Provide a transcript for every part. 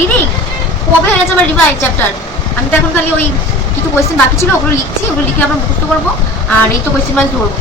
Reading কবে হয়ে গেছে আমার রিভাইজ চ্যাপ্টার। আমি তো এখন খালি ওই কিছু কোয়েশ্চেন বাকি ছিল ওগুলো লিখছি, ওগুলো লিখে আমরা মুখস্থ করবো। আর এই তো কোয়েশ্চেন ওয়াইজ ধরবো।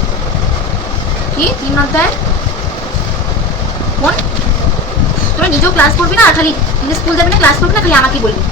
কি 3 অধ্যায় কোন? তোরা নিজেও ক্লাস করবি না, খালি নিজে স্কুল যাবি না, ক্লাস করবি না, খালি আমাকে বলবি।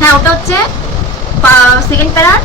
হ্যাঁ ওটা হচ্ছে সেকেন্ড প্যারার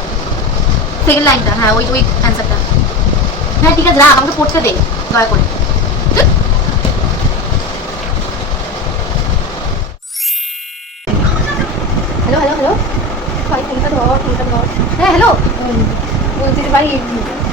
সেকেন্ড লাইনটা। হ্যাঁ ওই ওই অ্যান্সারটা। হ্যাঁ ঠিক আছে, রাখ, আমাকে পড়তে দে দয়া করে। হ্যালো হ্যালো হ্যালো ভাই, ফোনটা ধর, ফোনটা ধর। হ্যাঁ হ্যালো, বলছি যে ভাই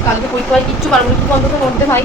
কালকে পরীক্ষায় কিচ্ছু পারবো না, কিছু অন্তত মধ্যে ভাই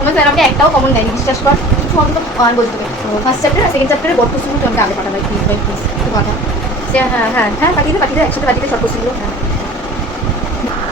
আমার স্যার আমাকে একটাও কমন দেয়নি, বিশ্বাস কর। কিছু অন্তত বলতে হবে ফার্স্ট চ্যাপ্টার সেকেন্ড চ্যাপ্টারে বোর্ড কোশ্চেন তোমাকে আগে পাঠাবে প্লিজ ভাই, প্লিজ একটু কথা। সে হ্যাঁ হ্যাঁ হ্যাঁ পাঠিয়ে দে একসাথে পাঠিয়ে দে শর্ট কোশ্চেনগুলো।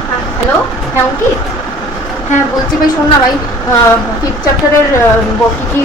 হ্যাঁ হ্যালো, হ্যাঁ অঙ্কিত। হ্যাঁ বলছি ভাই শোন না ভাই, ফিফথ চ্যাপ্টারের কী কী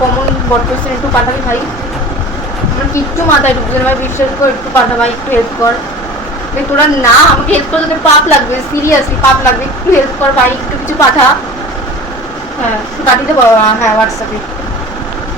কমন বোর্ড কোশ্চেন একটু পাঠাবি ভাই। আমার কিচ্ছু মাথায় ঢুকছে না ভাই, বিশ্বাস কর, একটু পাঠা ভাই, একটু হেল্প কর। তোরা না আমাকে হেল্প করে, তোদের পাপ লাগবে, সিরিয়াসলি পাপ লাগবে, একটু হেল্প কর ভাই, একটু কিছু পাঠা। হ্যাঁ তুই পাঠিয়ে দেবো, হ্যাঁ হোয়াটসঅ্যাপে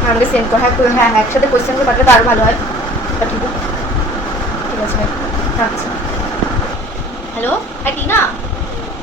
আমাকে সেন্ড কর। হ্যাঁ হ্যাঁ হ্যাঁ একসাথে কোয়েশ্চেনগুলো পাঠালে তো আরও ভালো হয়। পাঠিয়ে দেবো, ঠিক আছে ভাই, আচ্ছা। হ্যালো হ্যাঁ টিনা,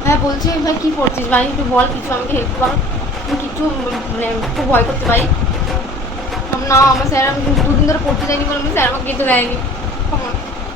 হ্যাঁ বলছি ভাই কী করছিস ভাই, একটু বল কিছু, আমাকে হেল্প কর। তুই কিছু মানে খুব ভয় করতে ভাই। না আমার স্যার, আমি 2 দিন ধরে পড়তে যাইনি বলে স্যার আমাকে যেতে দেয়নি।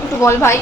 একটু বল ভাই।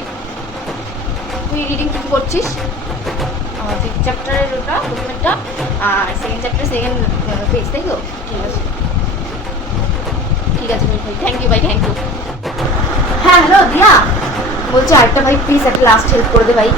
তুই রিডিং কী করছিস? ফিফথ চ্যাপ্টারের ওটা প্রথমেরটা, আর সেকেন্ড চ্যাপ্টার সেকেন্ড পেজ, তাই তো? ঠিক আছে ঠিক আছে ভাই, থ্যাংক ইউ ভাই, থ্যাংক ইউ। হ্যাঁ হ্যালো দিয়া, বলছি আরেকটা ভাই প্লিজ একটা লাস্ট হেল্প করে দে ভাই।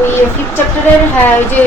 ওই ফিফথ চ্যাপ্টারের, হ্যাঁ ওই যে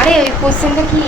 আরে ওই কোয়েশ্চেনটা কি,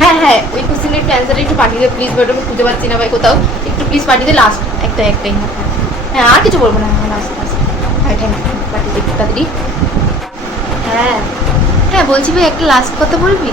হ্যাঁ হ্যাঁ ওই কোয়েশ্চেনের একটু অ্যান্সারটা একটু পাঠিয়ে দে প্লিজ ভাই, আমি খুঁজে পাচ্ছি না ভাই কোথাও, একটু প্লিজ পাঠিয়ে দে লাস্ট একটাই। হ্যাঁ আর কিছু বলবো না, হ্যাঁ লাস্ট লাস্ট, হ্যাঁ থ্যাংক ইউ, পাঠিয়ে দে তাড়াতাড়ি। হ্যাঁ হ্যাঁ বলছি ভাই একটা লাস্ট কথা বলবি।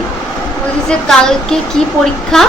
বলছি যে কালকে কি পরীক্ষা?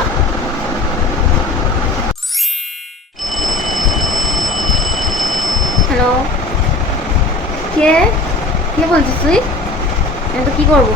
হ্যালো, কে কে বলছিস তুই? আমি তো কী করবো,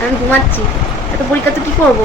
আমি ঘুমাচ্ছি। এত পরীক্ষা তো কী করবো?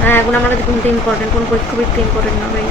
হ্যাঁ এখন আমার কাছে ঘুমটা ইম্পর্টেন্ট, কোনো পরীক্ষা ইম্পর্টেন্ট না ভাই।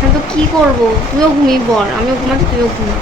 আমি তো কী করবো, তুইও ঘুমিয়ে পড়, আমিও ঘুমাচ্ছি, তুইও ঘুমা।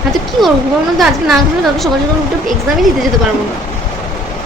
হ্যাঁ তো কী করবো, ঘুমানো তো আজকে না ঘুমলে কালকে সকাল সকাল উঠে এক্সামই দিতে যেতে পারবো না।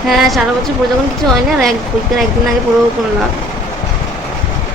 হ্যাঁ সারা বছর পড়ে যখন কিছু হয় না, আর পরীক্ষার একদিন আগে পড়েও কোনো লাভ।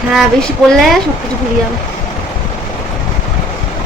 হ্যাঁ বেশি পড়লে সব কিছু ভুলে যাবে।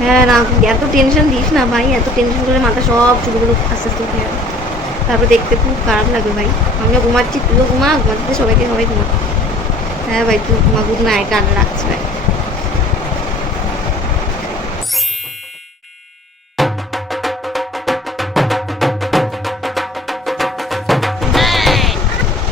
হ্যাঁ না এত টেনশন দিস না ভাই, এত টেনশন করলে মাথা সব চুলগুলো আস্তে আস্তে উঠে যাবে, তারপর দেখতে খুব খারাপ লাগবে ভাই। আমিও ঘুমাচ্ছি, তুইও ঘুমা, ঘুমাতে সবাই ঘুমা। হ্যাঁ ভাই তুই ঘুমা, গুড নাইট, টাটা, রাখছি ভাই।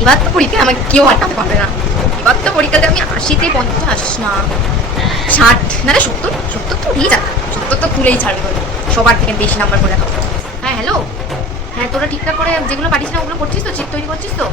এবার তো পরীক্ষায় আমাকে কেউ আটকাতে পারবে না। এবার তো পরীক্ষাতে আমি 80-তে 50 না 60 না 70 তো উঠেই যাবে, 70 তো তুলেই ছাড়বে বলে, সবার থেকে বেশি নাম্বার করে রাখা। হ্যাঁ হ্যালো, হ্যাঁ তোরা ঠিকঠাক করে যেগুলো পাঠিয়েছিস না ওগুলো করছিস তো, চিট তৈরি করছিস তো?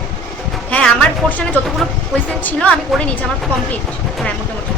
হ্যাঁ আমার পোর্শনে যতগুলো কোয়েশ্চেন ছিল আমি করে নিয়েছি, আমার কমপ্লিট। হ্যাঁ মোটামুটি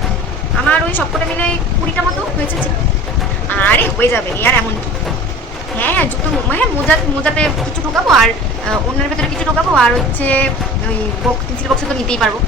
আমার ওই সবকটা মিলে 20টা মতো হয়েছে। আরে হয়ে যাবে আর এমন কি। হ্যাঁ হ্যাঁ জুতো, হ্যাঁ মোজাতে কিছু ঢোকাবো, আর অন্যের ভেতরে কিছু ঢোকাবো, আর হচ্ছে ওই পেন্সিল বক্সে তো নিতেই পারবো।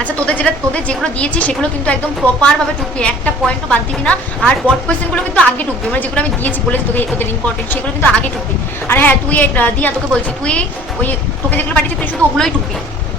আচ্ছা তোদের যেগুলো দিয়েছি সেগুলো কিন্তু একদম প্রপারভাবে ঢুকবি, একটা পয়েন্টও বাদ দিবি না। আর বড কোয়েশ্চেনগুলো কিন্তু আগে ঢুকবি, মানে যেগুলো আমি দিয়েছি বলেছি তোদের ইম্পর্টেন্ট সেগুলো কিন্তু আগে ঢুকবি। আর হ্যাঁ তুই দিয়া তোকে বলছি, তুই ওই তোকে যেগুলো পাঠিয়েছি তুই শুধু ওগুলোই ঢুকবি।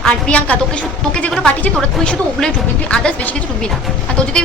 আর প্রিয়াঙ্কা তোকে যেগুলো পাঠিয়েছি তুই শুধু ওগুলোই ঢুকবি, তুই আদার্স বেশি কিছু ঢুকবি না। আর তোর যদি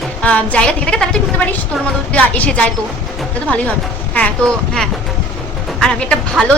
জায়গা থেকে থাকে তাহলে তুই ঢুকতে পারিস, তোর মতো এসে যায় তো তাহলে তো ভালোই হবে। হ্যাঁ তো হ্যাঁ, আর আমি একটা ভালো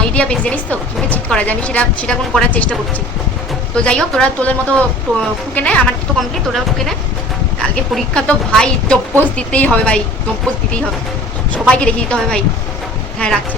আইডিয়া পেয়েছি জানিস তো, তোকে চিট করা যায়, আমি সেটা কোনো করার চেষ্টা করছি। তো যাই হোক তোদের মতো টুকে নেয়, আমার তো কমপ্লিট, তোরাও টুকে নেয়। কালকে পরীক্ষা তো ভাই টপ্পোজ দিতেই হবে ভাই, টপ্পোজ দিতেই হবে, সবাইকে দেখিয়ে দিতে হবে ভাই। হ্যাঁ রাখছি।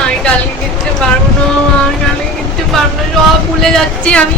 আমি কালকে কিনতে পারবো না, সব ভুলে যাচ্ছি আমি।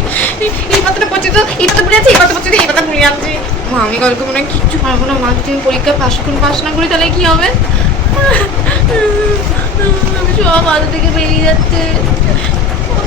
এই পাতাটা পড়ছি তো, এই পাতা ভুলে যাচ্ছি, এই পাতা পড়ছি তো, এই পাতা ভুলে যাচ্ছি। আমি কালকে মনে হয় কিচ্ছু পারবো না, মা যদি আমি পরীক্ষা পাস না করি তাহলে কি হবে? আমি সব মাথা থেকে বেরিয়ে যাচ্ছে,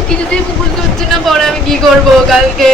কিছুতেই বুঝতে হচ্ছে না পরে আমি কি করবো কালকে।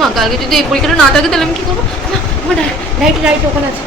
মা কালকে যদি এই পরীক্ষাটা না থাকে তাহলে আমি কি করবো? না আমার রাইট ওখানে আছে,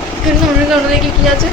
দেখি কি আছে।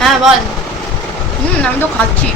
হ্যাঁ বল। আমি তো খাচ্ছি।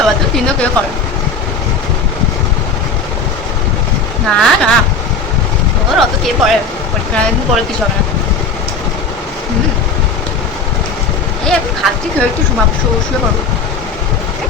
এবার তো তিনও কে করে না না, ওর অত কে পড়ে, পরীক্ষা একদিন পরে কিছু হবে না। এই এখন খাচ্ছি, খেয়ে একটু শুয়ে পড়বো,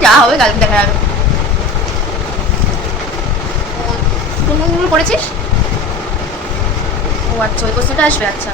যা হবে কালকে দেখা যাবে। কোন করেছিস? ও আচ্ছা, ওই কোশ্চেনটা আসবে। আচ্ছা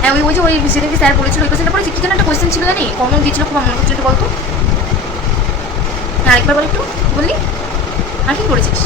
হ্যাঁ, ওই যে ওই সেদিনকে স্যার বলেছিল ওই কোশ্চেনটা পড়েছি। কি যেন একটা কোশ্চেন ছিল জানি, কমন দিয়েছিল, খুব মনে করছিল, একটু বলতো। হ্যাঁ আরেকবার বল একটু, বললি আর কি করেছিস?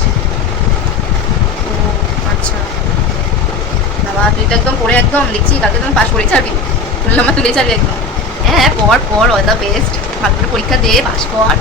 ও আচ্ছা বাবা, তুই তো একদম পড়ে একদম দেখছি কালকে তুমি পাস করে ছাড়বি, বললাম আমার তুলে ছাড়বি একদম। হ্যাঁ পড় অল দ্য বেস্ট, ভালো করে পরীক্ষা দে, পাস কর।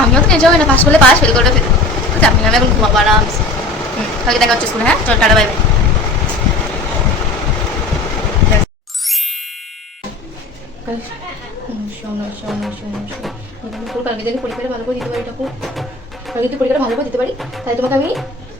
আমিও তো টেনশন হয় না, পাস করলে পাস, ফেল করলে ফেল, চাপনি আমি এখন ঘুমাবো আরামসে। কালকে দেখা হচ্ছে স্কুলে। হ্যাঁ চল, টাটা, বাই বাই। তোর কালকে যদি পরীক্ষাটা ভালো করে দিতে পারি, ঠাকুর কালকে যদি পরীক্ষাটা ভালো করে দিতে পারি, তাই তোমাকে আমি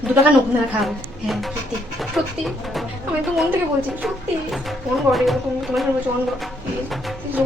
2 টাকা নখ মেরা খাওয়াবো। হ্যাঁ সত্যি সত্যি, আমি তো মন থেকে বলছি, সত্যি মন করে, তুমি তোমার সঙ্গে বলছো মন করো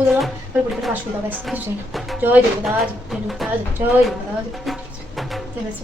দেওয়া, ওই পরীক্ষাটা পাস করে দাও, ব্যাস কিছু চাই না। জয় দেবদাস, জয় দেবদাস।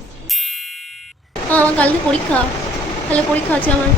আমার কালকে পরীক্ষা, তাহলে পরীক্ষা আছে আমার,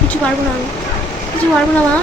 কিছু পারবো না, আমি কিছু পারবো না মা।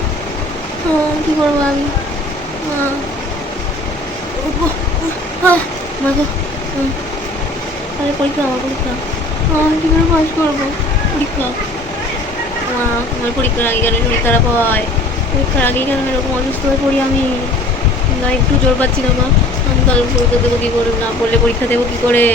কী করবো আমি মা? মা গো, তাহলে পরীক্ষা, আমার পরীক্ষা, কী করে পাস করবো পরীক্ষা? মা আমার পরীক্ষার আগে কেন শরীর খারাপ হয়? পরীক্ষার আগে কেন এরকম অসুস্থ হয়ে পড়ি আমি? না একটু জোর পাচ্ছি না মা, আমি কাল পরীক্ষা দেবো কী করে? না পড়লে পরীক্ষা দেবো কী করে?